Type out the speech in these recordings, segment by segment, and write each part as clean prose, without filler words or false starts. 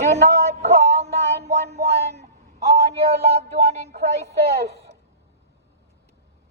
Do not call 911 on your loved one in crisis.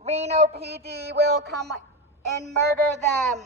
Reno PD will come and murder them.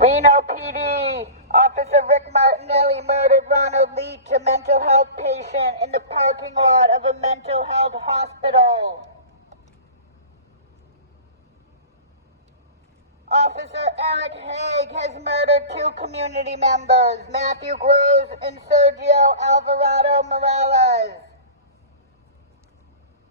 Reno PD, Officer Rick Martinelli murdered Ronald Leach, a mental health patient, in the parking lot of a mental health hospital. Officer Eric Haig has murdered 2 community members, Matthew Groves and Sergio Alvarado Morales.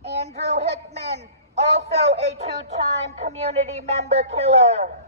Andrew Hickman, also a 2-time community member killer.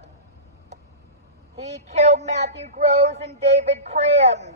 He killed Matthew Groves and David Crams.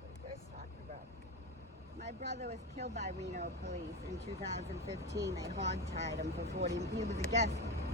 What are you guys talking about? My brother was killed by Reno police in 2015. They hog-tied him for 40. He was a guest.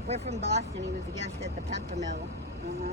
We're from Boston. He was a guest at the pepper mill.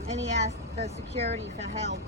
And he asked the security for help.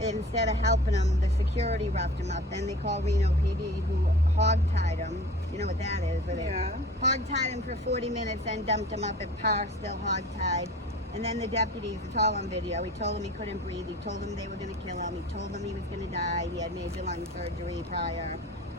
Instead of helping him, the security roughed him up. Then they called Reno PD, who hog-tied him. You know what that is? Where they hog-tied him for 40 minutes, then dumped him up at Park, still hog-tied. And then the deputies, it's all on video, he told them he couldn't breathe, he told them they were going to kill him, he told them he was going to die, he had major lung surgery prior.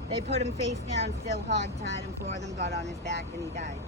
They put him face down, still hog-tied him, 4 of them got on his back and he died.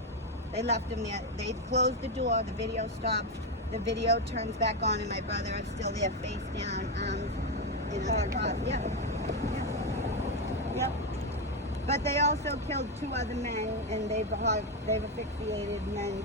They left him there, they closed the door, the video stops, the video turns back on and my brother is still there face down, arms in a cross. Yep. But they also killed 2 other men and they've asphyxiated men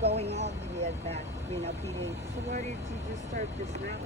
going all the years back, Reno PD. So why did you just start this now?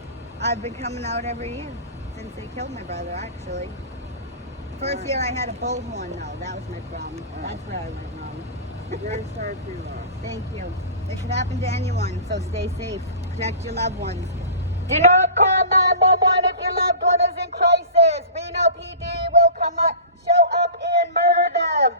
I've been coming out every year since they killed my brother, actually. First year I had a bullhorn though, that was my problem. That's where I went wrong. Very sorry for your loss. Thank you. It could happen to anyone, so stay safe. Protect your loved ones. Do not call 911 if your loved one is in crisis. Reno PD will come up, show up and murder them.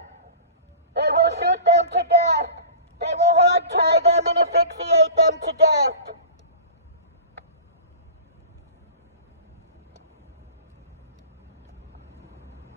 They will shoot them to death. They will hog-tie them and asphyxiate them to death.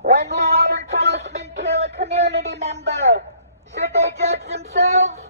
When law enforcement kill a community member, should they judge themselves?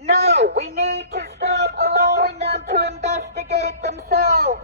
No, we need to stop allowing them to investigate themselves.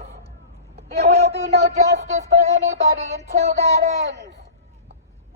There will be no justice for anybody until that ends.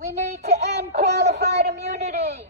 We need to end qualified immunity.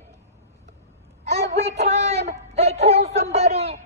Every time they kill somebody,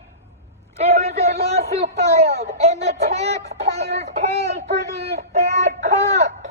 there is a lawsuit filed, and the taxpayers pay for these bad cops.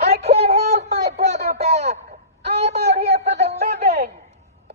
I can't have my brother back. I'm out here for the living.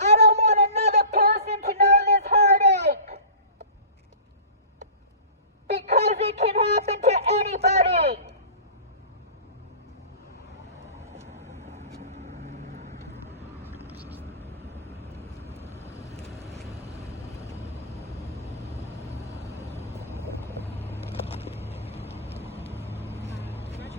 I don't want another person to know this heartache. Because it can happen to anybody.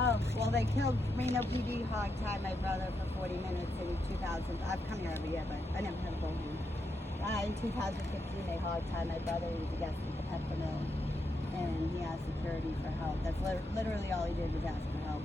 Oh, well, they killed Reno PD hog-tied my brother for 40 minutes in 2000. I've come here every year, but I never had a bullhorn. In 2015, they hog-tied my brother. He was a guest at the pepper mill, and he asked security for help. That's literally all he did was ask for help.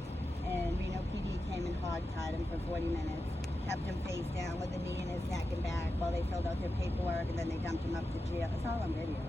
And Reno PD came and hog-tied him for 40 minutes, kept him face down with a knee in his neck and back while they filled out their paperwork, and then they dumped him up to jail. It's all on video.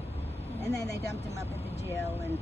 And then they dumped him up at the jail and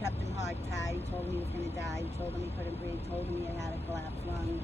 kept him hog-tied. He told him he was going to die. He told him he couldn't breathe. Told him he had a collapsed lung.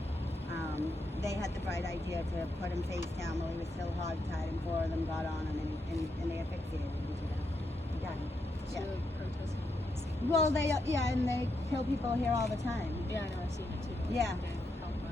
They had the bright idea to put him face down while he was still hog-tied, and 4 of them got on him and they asphyxiated him to death. He died. So protesting. Well, and they kill people here all the time. Yeah, I know. I've seen it too. Yeah. Help my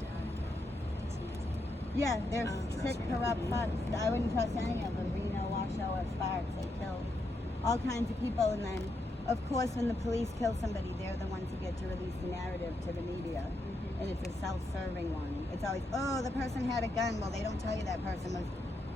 dad. Yeah, they're sick, corrupt fucks. I wouldn't trust any of them. Reno, Washoe, or Sparks. They kill all kinds of people, and then, of course, when the police kill somebody, they're the ones who get to release the narrative to the media. And it's a self-serving one. It's always, oh, the person had a gun. Well, they don't tell you that person was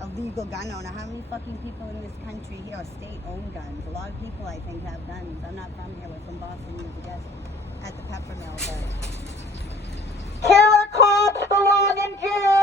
a legal gun owner. How many fucking people in this country here are state-owned guns? A lot of people, I think, have guns. I'm not from here. We're from Boston, I guess, at the pepper mill, but... Killer cops belong in jail.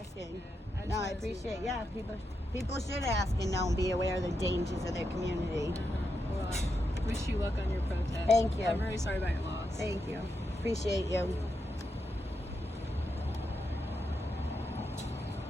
asking. Yeah, just No, I wanted to see appreciate. what- Yeah, people should ask and know and be aware of the dangers of their community. Well, wish you luck on your protest. Thank you. I'm very sorry about your loss. Thank you. Appreciate you.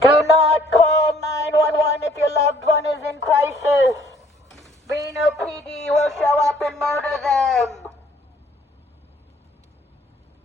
Do not call 911 if your loved one is in crisis. Reno PD will show up and murder them.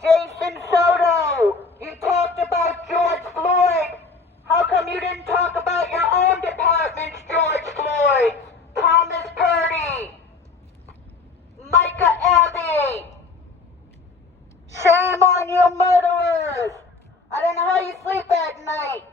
Jason Soto, you talked about George Floyd. How come you didn't talk about your own department's George Floyd? Thomas Purdy, Micah Abbey. Shame on you murderers. I don't know how you sleep at night.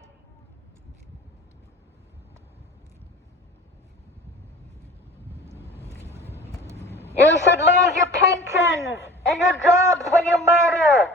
You should lose your pensions and your jobs when you murder.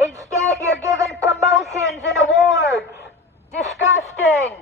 Instead, you're given promotions and awards. Disgusting.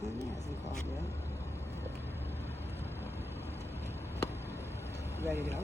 Connie hasn't called yet. You ready to go?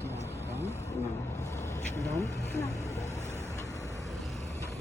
Do you want to go? No. You going? No.